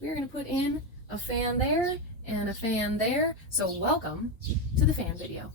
we're going to put in a fan there and a fan there. So welcome to the fan video.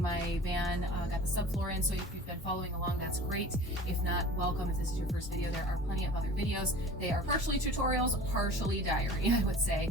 My van got the subfloor in, so if you've been following along, that's great. If not, welcome. If this is your first video, there are plenty of other videos. They are partially tutorials, partially diary, I would say,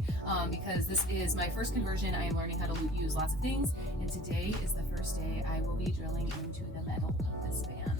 because this is my first conversion. I am learning how to use lots of things, and today is the first day I will be drilling into the metal of this van.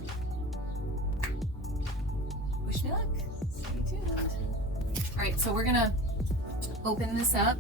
Wish me luck. Stay tuned. All right, so we're gonna open this up,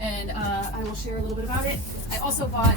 and I will share a little bit about it. I also bought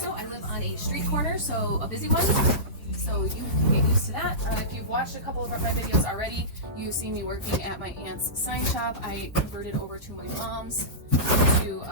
so I live on a street corner, so a busy one, so you can get used to that. If you've watched a couple of my videos already, you've seen me working at my aunt's sign shop. I converted over to my mom's to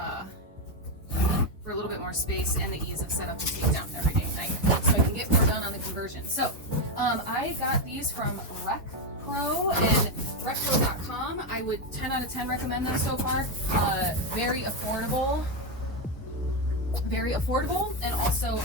for a little bit more space and the ease of setup to take down every day night, so I can get more done on the conversion. So I got these from RecPro and RecPro.com. I would 10 out of 10 recommend them so far. Very affordable, and also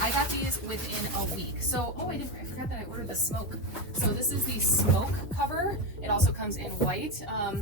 I got these within a week. So I forgot that I ordered the smoke. So this is the smoke cover. It also comes in white. I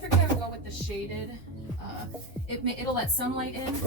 forget how to go with the shaded. It'll let sunlight in,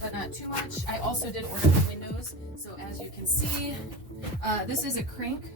but not too much. I also did order the windows. So as you can see, this is a crank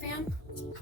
fan,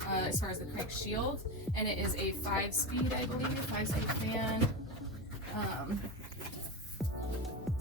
as far as the crank shield, and it is a 5-speed, I believe, 5-speed fan.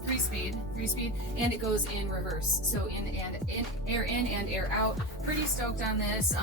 3-speed, and it goes in reverse, so air in and air out. Pretty stoked on this.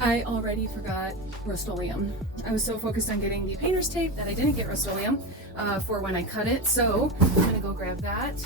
I already forgot Rust-Oleum. I was so focused on getting the painter's tape that I didn't get Rust-Oleum for when I cut it, so I'm gonna go grab that.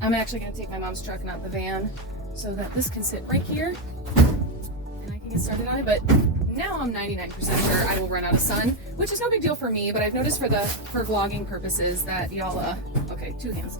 I'm actually gonna take my mom's truck, not the van, so that this can sit right here and I can get started on it. But now I'm 99% sure I will run out of sun, which is no big deal for me, but I've noticed for vlogging purposes that y'all, okay, two hands.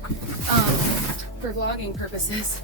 For vlogging purposes,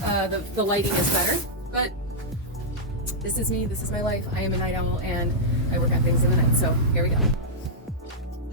the lighting is better, but this is me, this is my life. I am a night owl and I work on things in the night, so here we go.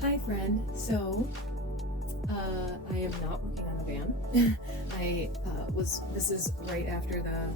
Hi friend, so I am not working on the van. This is right after the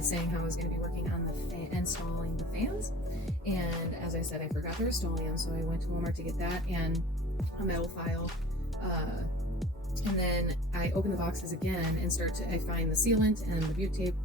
saying how I was going to be working on the installing the fans, and as I said, I forgot the Rust-Oleum, so I went to Walmart to get that and a metal file, and then I open the boxes again and I find the sealant and the butte tape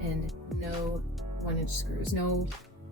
and no 1-inch screws, no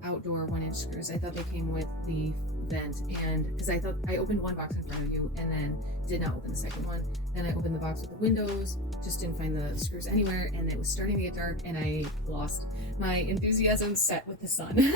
outdoor 1-inch screws. I thought they came with the vent, and because I thought I opened one box in front of you and then did not open the second one. Then I opened the box with the windows, just didn't find the screws anywhere, and it was starting to get dark and I lost my enthusiasm set with the sun.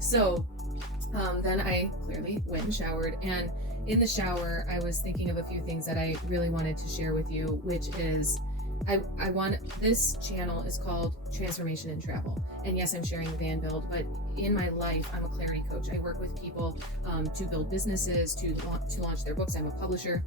So then I clearly went and showered, and in the shower I was thinking of a few things that I really wanted to share with you, which is this channel is called Transformation and Travel. And yes, I'm sharing the van build, but in my life, I'm a clarity coach. I work with people to build businesses, to launch their books. I'm a publisher.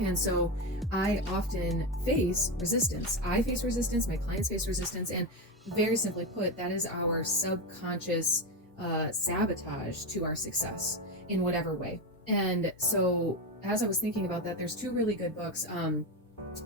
And so I often face resistance. I face resistance, my clients face resistance. And very simply put, that is our subconscious sabotage to our success in whatever way. And so as I was thinking about that, there's two really good books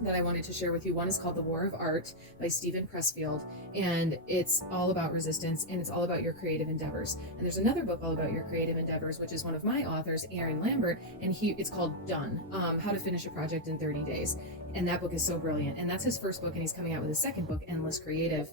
that I wanted to share with you. One is called The War of Art by Stephen Pressfield, and it's all about resistance and it's all about your creative endeavors. And there's another book all about your creative endeavors, which is one of my authors, Aaron Lambert, and it's called Done, How to Finish a Project in 30 Days. And that book is so brilliant. And that's his first book, and he's coming out with his second book, Endless Creative.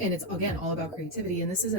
And it's, again, all about creativity. And this is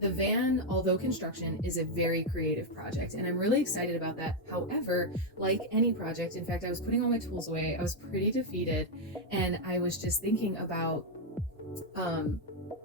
the van, although construction, is a very creative project, and I'm really excited about that. However, like any project, in fact, I was putting all my tools away, I was pretty defeated, and I was just thinking about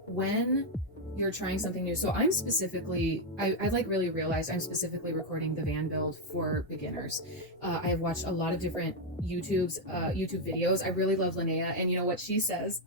when you're trying something new. So I'm specifically, I really realized I'm specifically recording the van build for beginners. I have watched a lot of different YouTube videos. I really love Linnea, and you know what she says?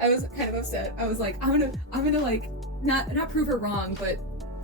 I was kind of upset. I was like, I'm gonna like not prove her wrong, but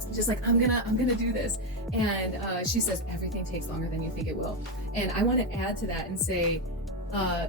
just like, I'm gonna do this. And she says, everything takes longer than you think it will. And I want to add to that and say,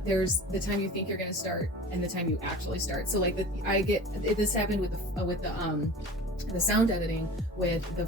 there's the time you think you're going to start and the time you actually start. So like this happened with the sound editing, with the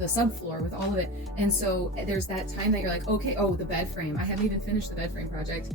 subfloor, with all of it. And so there's that time that you're like, okay, oh, the bed frame, I haven't even finished the bed frame project.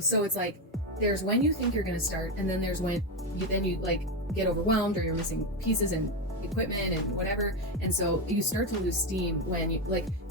So it's like, there's when you think you're going to start, and then there's when you like get overwhelmed, or you're missing pieces and equipment and whatever. And so you start to lose steam when you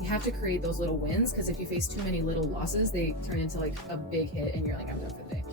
have to create those little wins, because if you face too many little losses, they turn into like a big hit and you're like, I'm done for the day.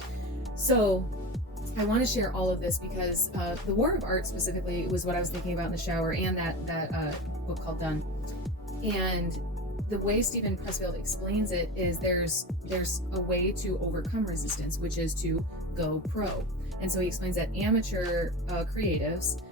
So I want to share all of this because the War of Art specifically was what I was thinking about in the shower, and that book called Done. And the way Stephen Pressfield explains it is there's a way to overcome resistance, which is to go pro. And so he explains that amateur creatives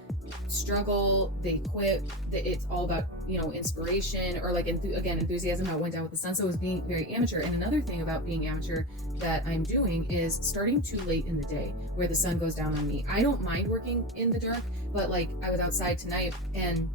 struggle, they quit, it's all about, inspiration, or like enthusiasm, how it went down with the sun. So it was being very amateur. And another thing about being amateur that I'm doing is starting too late in the day where the sun goes down on me. I don't mind working in the dark, but like I was outside tonight and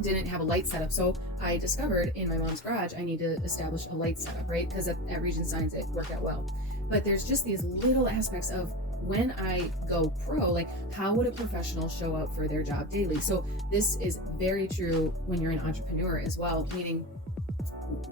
didn't have a light setup, so I discovered in my mom's garage I need to establish a light setup, right? Because at Region Signs it worked out well. But there's just these little aspects of when I go pro, like how would a professional show up for their job daily? So this is very true when you're an entrepreneur as well, meaning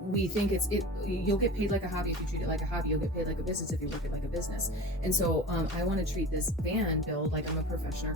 we think you'll get paid like a hobby if you treat it like a hobby. You'll get paid like a business if you work it like a business. And so I want to treat this van build like I'm a professional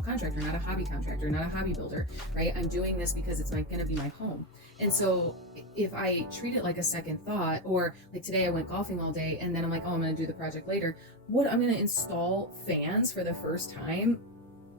contractor, not a hobby contractor, not a hobby builder, right? I'm doing this because it's going to be my home. And so if I treat it like a second thought, or like today I went golfing all day and then I'm like, oh, I'm going to do the project later. I'm going to install fans for the first time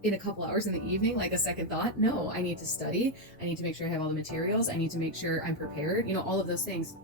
in a couple hours in the evening, like a second thought? No, I need to study. I need to make sure I have all the materials. I need to make sure I'm prepared, all of those things.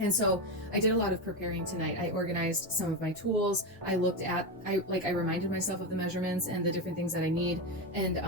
And so I did a lot of preparing tonight. I organized some of my tools. I reminded myself of the measurements and the different things that I need, and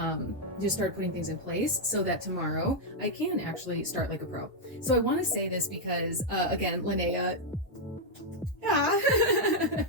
just started putting things in place so that tomorrow I can actually start like a pro. So I want to say this because, again, Linnea, yeah.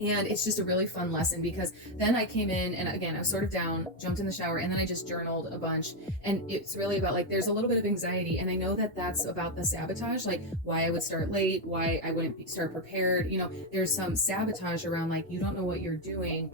And it's just a really fun lesson, because then I came in and again, I was sort of down, jumped in the shower, and then I just journaled a bunch. And it's really about like, there's a little bit of anxiety. And I know that that's about the sabotage, like why I would start late, why I wouldn't start prepared. There's some sabotage around like, you don't know what you're doing.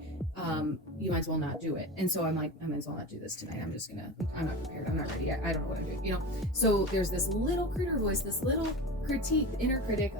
You might as well not do it. And so I'm like, I might as well not do this tonight. I'm not prepared. I'm not ready. I don't know what I'm doing, So there's this little critter voice, this little critique, inner critic,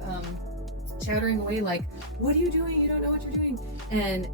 chattering away like, what are you doing? You don't know what you're doing. And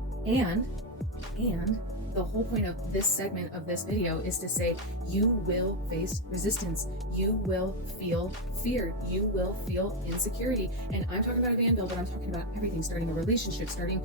the whole point of this segment of this video is to say, you will face resistance. You will feel fear. You will feel insecurity. And I'm talking about a van build, but I'm talking about everything, starting a relationship, starting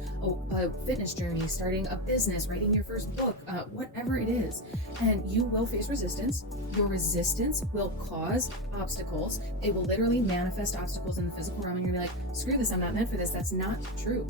a fitness journey, starting a business, writing your first book, whatever it is. And you will face resistance. Your resistance will cause obstacles. It will literally manifest obstacles in the physical realm. And you're gonna be like, screw this, I'm not meant for this. That's not true.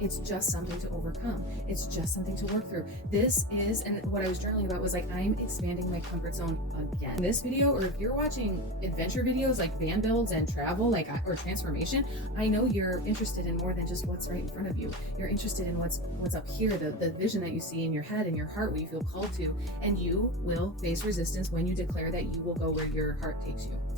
It's just something to overcome. It's just something to work through. This is, and what I was journaling about was like, I'm expanding my comfort zone again. In this video, or if you're watching adventure videos like van builds and travel, or transformation, I know you're interested in more than just what's right in front of you. You're interested in what's up here, the vision that you see in your head and your heart, what you feel called to, and you will face resistance when you declare that you will go where your heart takes you.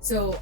So,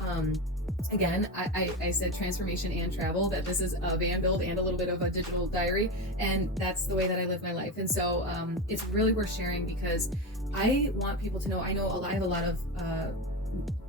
again, I said transformation and travel, that this is a van build and a little bit of a digital diary, and that's the way that I live my life. And so it's really worth sharing, because I want people to know, I have a lot of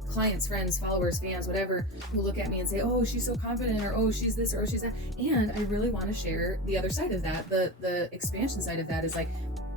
clients, friends, followers, fans, whatever, who look at me and say, oh, she's so confident, or oh, she's this, or oh, she's that. And I really want to share the other side of that. The expansion side of that is like,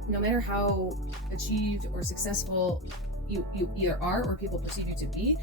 no matter how achieved or successful you either are or people perceive you to be,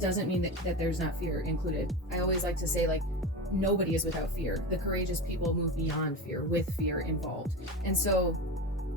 doesn't mean that there's not fear included. I always like to say, like, nobody is without fear. The courageous people move beyond fear, with fear involved. And so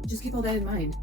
just keep all that in mind.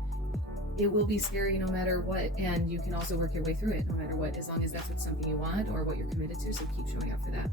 It will be scary no matter what, and you can also work your way through it no matter what, as long as that's something you want or what you're committed to. So keep showing up for that.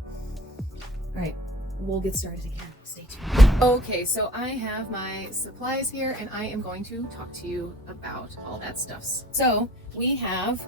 All right, we'll get started again. Stay tuned. Okay, so I have my supplies here, and I am going to talk to you about all that stuff. So we have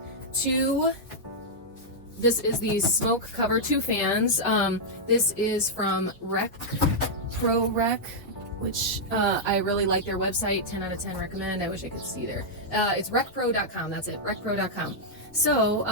this is the smoke cover, 2 fans. This is from Pro Rec. which I really like their website. 10 out of 10 recommend. I wish I could see there. It's recpro.com. That's it, recpro.com. So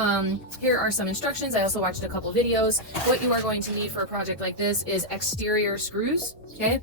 here are some instructions. I also watched a couple videos. What you are going to need for a project like this is exterior screws, okay?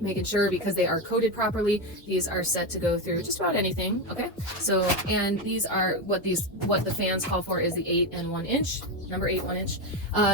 Making sure, because they are coated properly, these are set to go through just about anything, okay? So, and these are what the fans call for is the 8 and 1 inch, number 8, 1 inch.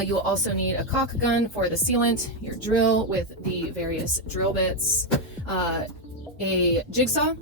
You'll also need a caulk gun for the sealant, your drill with the various drill bits, a jigsaw,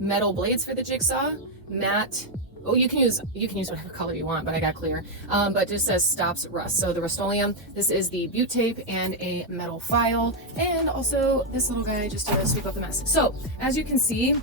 metal blades for the jigsaw, mat. Oh, you can use whatever color you want, but I got clear. But just says stops rust. So the Rust-Oleum, this is the butte tape and a metal file, and also this little guy just to sweep up the mess. So as you can see,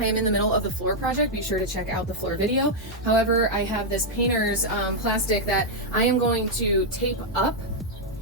I am in the middle of the floor project. Be sure to check out the floor video. However, I have this painter's plastic that I am going to tape up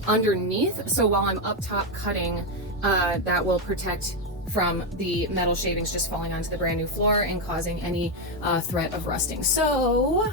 underneath. So while I'm up top cutting, that will protect from the metal shavings just falling onto the brand new floor and causing any threat of rusting. So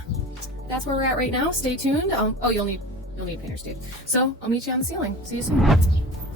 that's where we're at right now. Stay tuned. Oh, you'll need painter's tape. So I'll meet you on the ceiling. See you soon.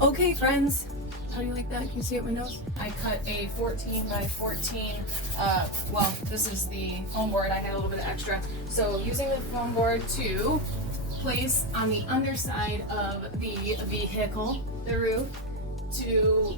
Okay, friends. How do you like that? Can you see up my nose? I cut a 14 by 14. Well, this is the foam board. I had a little bit of extra. So using the foam board to place on the underside of the vehicle, the roof, to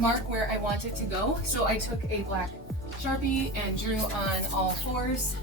mark where I want it to go. So I took a black Sharpie and drew on all fours,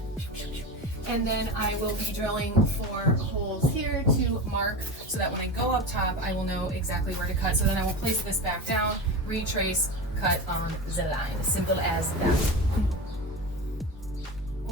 and then I will be drilling 4 holes here to mark so that when I go up top I will know exactly where to cut. So then I will place this back down, retrace, cut on the line. Simple as that.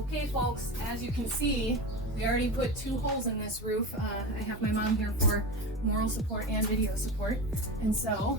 Okay folks, as you can see, we already put 2 holes in this roof. I have my mom here for moral support and video support, and so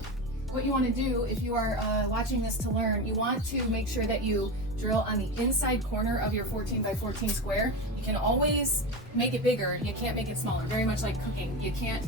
what you want to do if you are watching this to learn, you want to make sure that you drill on the inside corner of your 14 by 14 square. You can always make it bigger, you can't make it smaller, very much like cooking. You can't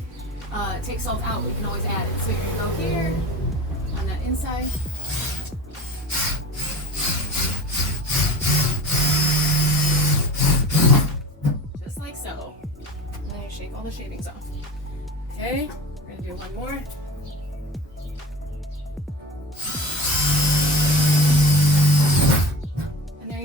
take salt out, but you can always add it. So you're going to go here on that inside. Just like so. And then you shake all the shavings off. Okay, we're going to do one more.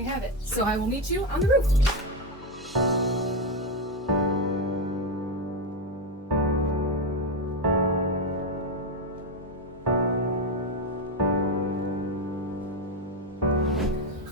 Have it. So I will meet you on the roof.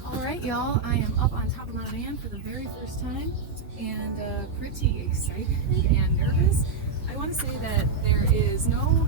All right, y'all, I am up on top of my van for the very first time and pretty excited and nervous. I want to say that there is no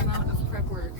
amount of prep work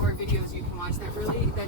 or videos you can watch that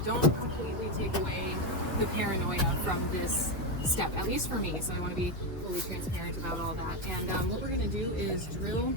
don't completely take away the paranoia from this step, at least for me. So I want to be fully transparent about all that. And what we're going to do is drill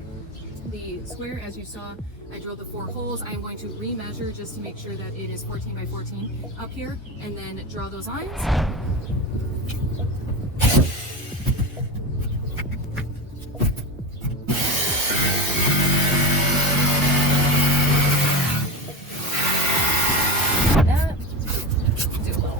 the square. As you saw, I drilled the 4 holes. I'm going to remeasure just to make sure that it is 14 by 14 up here, and then draw those lines.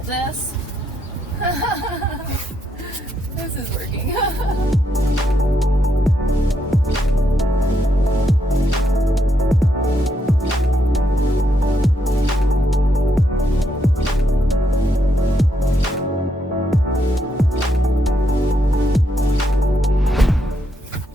This. This is working.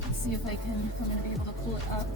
Let's see if I'm going to be able to pull it up.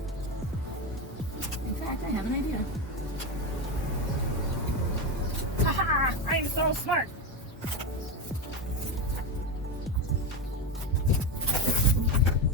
In fact, I have an idea. Haha! I'm so smart!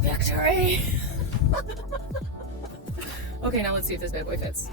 Victory! Okay, now let's see if this bad boy fits.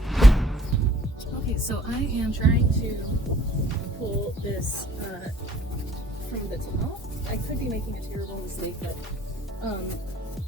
Okay, so I am trying to pull this from the top. I could be making a terrible mistake, but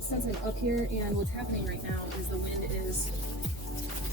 since I'm up here and what's happening right now is the wind is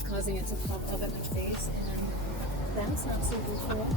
causing it to pop up at my face, and that's not so cool.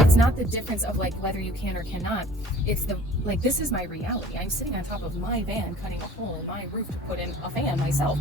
It's not the difference of like whether you can or cannot. It's the like, this is my reality. I'm sitting on top of my van cutting a hole in my roof to put in a fan myself.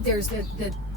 There's the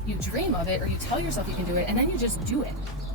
you dream of it or you tell yourself you can do it and then you just do it.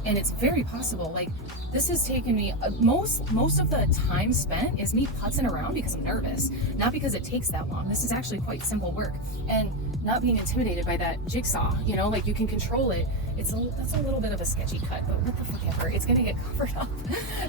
And it's very possible, like, this has taken me, most of the time spent is me putzing around because I'm nervous, not because it takes that long. This is actually quite simple work, and not being intimidated by that jigsaw, you know, like you can control it. That's a little bit of a sketchy cut, but what the fuck ever, it's gonna get covered up.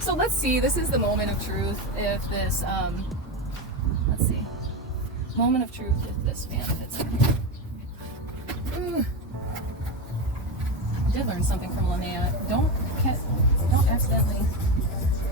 So let's see, this is the moment of truth if this, let's see, moment of truth if this fan fits in here. Ooh. I did learn something from Linnea. Don't accidentally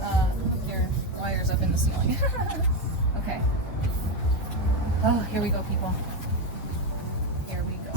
hook your wires up in the ceiling. Okay. Oh, here we go, people. Here we go.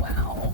Wow.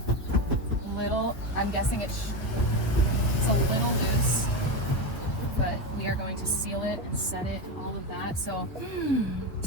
I'm guessing it's a little loose, but we are going to seal it, set it, all of that. So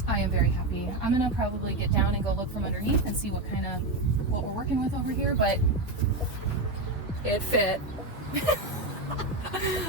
I am very happy. I'm gonna probably get down and go look from underneath and see what we're working with over here, but it fit.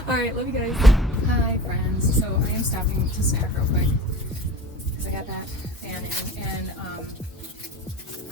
All right, love you guys. Hi friends. So I am stopping to snack real quick because I got that fan in, and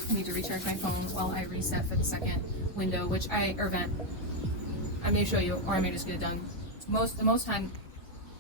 I need to recharge my phone while I reset for the second window, vent. I may show you, or I may just get it done. The most time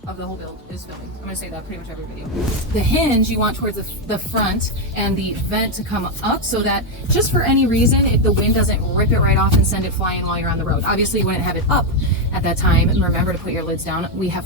of the whole build is filming. I'm gonna say that pretty much every video. The hinge you want towards the front, and the vent to come up, so that just for any reason, if the wind doesn't rip it right off and send it flying while you're on the road. Obviously you wouldn't have it up at that time, and remember to put your lids down. I have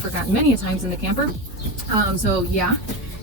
forgotten many a times in the camper. So yeah,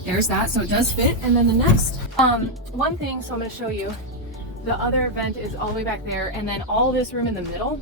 there's that. So it does fit. And then the next one thing, so I'm gonna show you, the other vent is all the way back there, and then all this room in the middle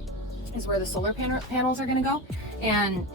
is where the solar panels are gonna go. And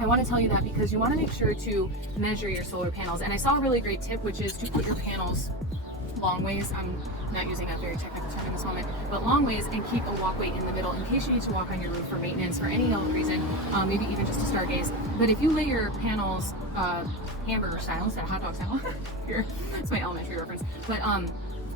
I want to tell you that because you want to make sure to measure your solar panels. And I saw a really great tip, which is to put your panels long ways. I'm not using that very technical term in this moment, but long ways, and keep a walkway in the middle in case you need to walk on your roof for maintenance, for any other reason, maybe even just to stargaze. But if you lay your panels hamburger style instead of hot dog style, here, it's my elementary reference, but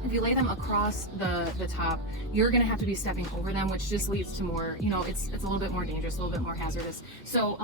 if you lay them across the top, you're gonna have to be stepping over them, which just leads to more, you know, it's a little bit more dangerous, a little bit more hazardous. So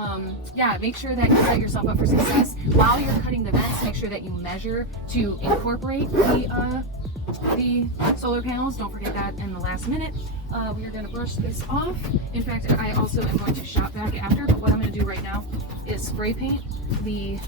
yeah, make sure that you set yourself up for success. While you're cutting the vents, make sure that you measure to incorporate the solar panels. Don't forget that in the last minute. We are gonna brush this off. In fact, I also am going to shop vac after, but what I'm gonna do right now is spray paint the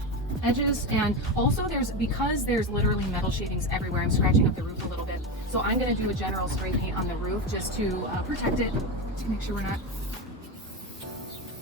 edges. And also because there's literally metal shavings everywhere, I'm scratching up the roof a little bit, so I'm going to do a general spray paint on the roof just to protect it, to make sure we're not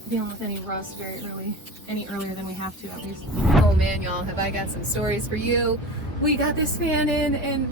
dealing with any rust any earlier than we have to, at least. Oh man, y'all, have I got some stories for you. We got this fan in and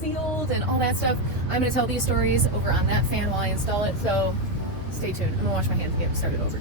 sealed and all that stuff. I'm going to tell these stories over on that fan while I install it, so stay tuned. I'm going to wash my hands and get started over.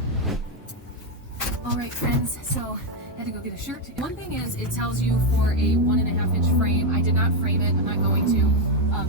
All right, friends, so I had to go get a shirt. One thing is, it tells you for a 1.5 inch frame. I did not frame it, I'm not going to.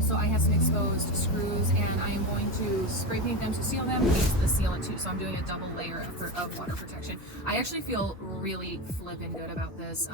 So I have some exposed screws, and I am going to spray paint them to seal them, paint the sealant too. So I'm doing a double layer of water protection. I actually feel really flippin' good about this.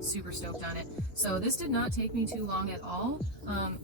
Super stoked on it. So this did not take me too long at all.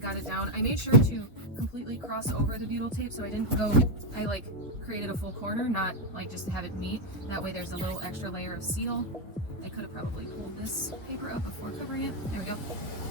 Got it down. I made sure to completely cross over the butyl tape, so I like created a full corner, not like just to have it meet. That way there's a little extra layer of seal. I could have probably pulled this paper up before covering it. There we go.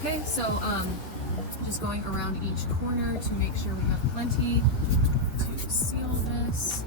Okay, so just going around each corner to make sure we have plenty to seal this.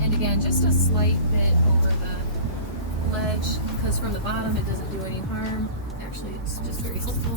And again, just a slight bit over the ledge, because from the bottom it doesn't do any harm. Actually, it's just very helpful.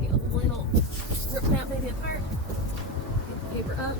Get a little, rip that baby apart, get the paper up.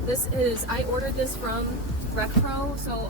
I ordered this from Rec Pro, so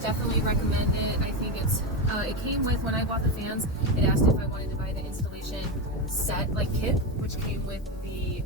definitely recommend it. I think it came with, when I bought the fans, it asked if I wanted to buy the installation set, like kit, which came with the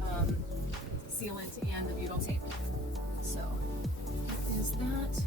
sealant and the butyl tape. So is that.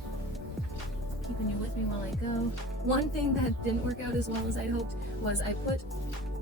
Keeping you with me while I go. One thing that didn't work out as well as I'd hoped was I put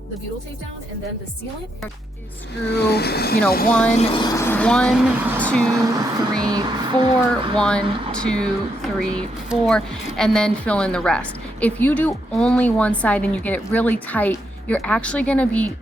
the butyl tape down and then the sealant. Screw, 1, 2, 3, 4, 1, 2, 3, 4, and then fill in the rest. If you do only one side and you get it really tight, you're actually going to be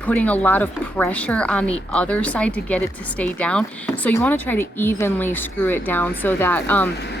putting a lot of pressure on the other side to get it to stay down. So you want to try to evenly screw it down so that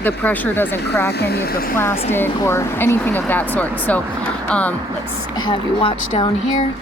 the pressure doesn't crack any of the plastic or anything of that sort. So let's have you watch down here,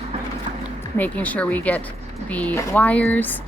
making sure we get the wires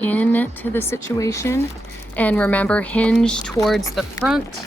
into the situation. And remember, hinge towards the front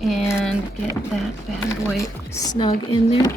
and get that bad boy snug in there.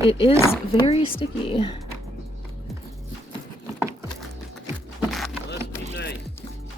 It is very sticky.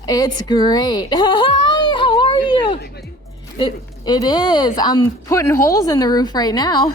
It's great. Hi, how are you? It is. I'm putting holes in the roof right now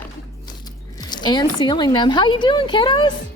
and sealing them. How you doing, kiddos?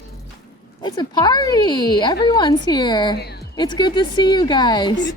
It's a party. Everyone's here. It's good to see you guys.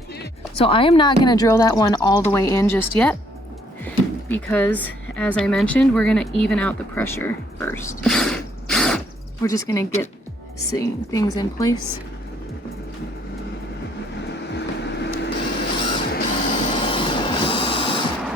So I am not gonna drill that one all the way in just yet because, as I mentioned, we're gonna even out the pressure first. We're just gonna get things in place.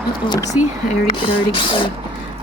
Uh-oh, see, it already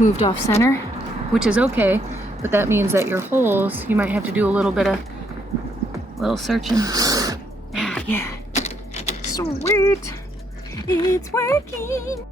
moved off center, which is okay, but that means that your holes, you might have to do a little searching. Yeah, sweet, it's working.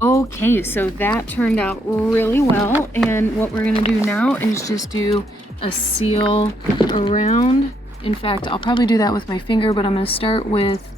Okay, so that turned out really well, and what we're gonna do now is just do a seal around. In fact, I'll probably do that with my finger, but I'm gonna start with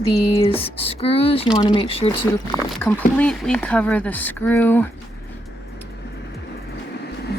these screws. You wanna make sure to completely cover the screw.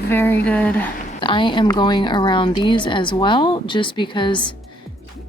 Very good. I am going around these as well, just because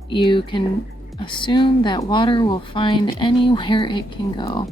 you can assume that water will find anywhere it can go.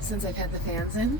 Since I've had the fans in.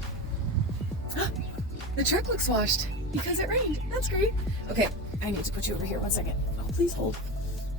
The truck looks washed because it rained. That's great. Okay, I need to put you over here 1 second. Oh, please hold.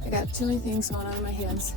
I got too many things going on in my hands.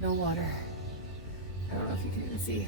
No water. I don't know if you can even see.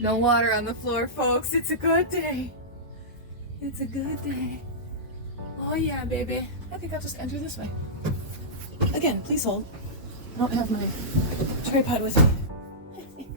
No water on the floor, folks. It's a good day. It's a good day. Oh yeah, baby. I think I'll just enter this way. Again, please hold. I don't have my tripod with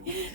me.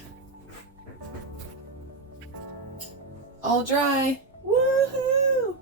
All dry. Woohoo!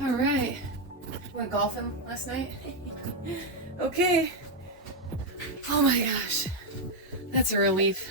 All right. Went golfing last night. Okay. Oh my gosh. That's a relief.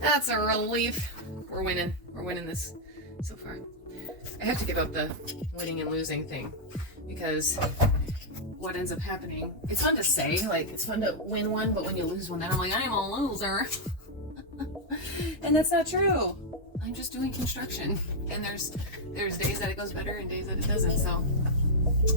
That's a relief. We're winning. We're winning this so far. I have to give up the winning and losing thing because what ends up happening, it's fun to say, like it's fun to win one, but when you lose one, then I'm like, I'm a loser. And that's not true. I'm just doing construction, and there's days that it goes better and days that it doesn't. So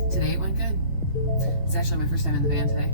today it went good. It's actually my first time in the van today.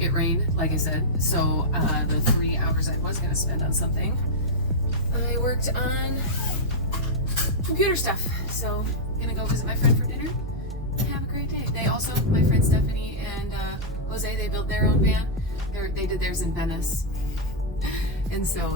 It rained, like I said, so the 3 hours I was gonna spend on something, I worked on computer stuff. So I'm gonna go visit my friend for dinner. Have a great day. They also, my friend Stephanie and Jose, they built their own van. They did theirs in Venice. And so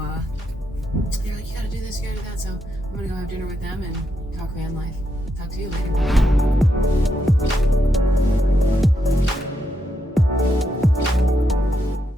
they're like, you gotta do this, you gotta do that. So I'm gonna go have dinner with them and talk van life. Talk to you later.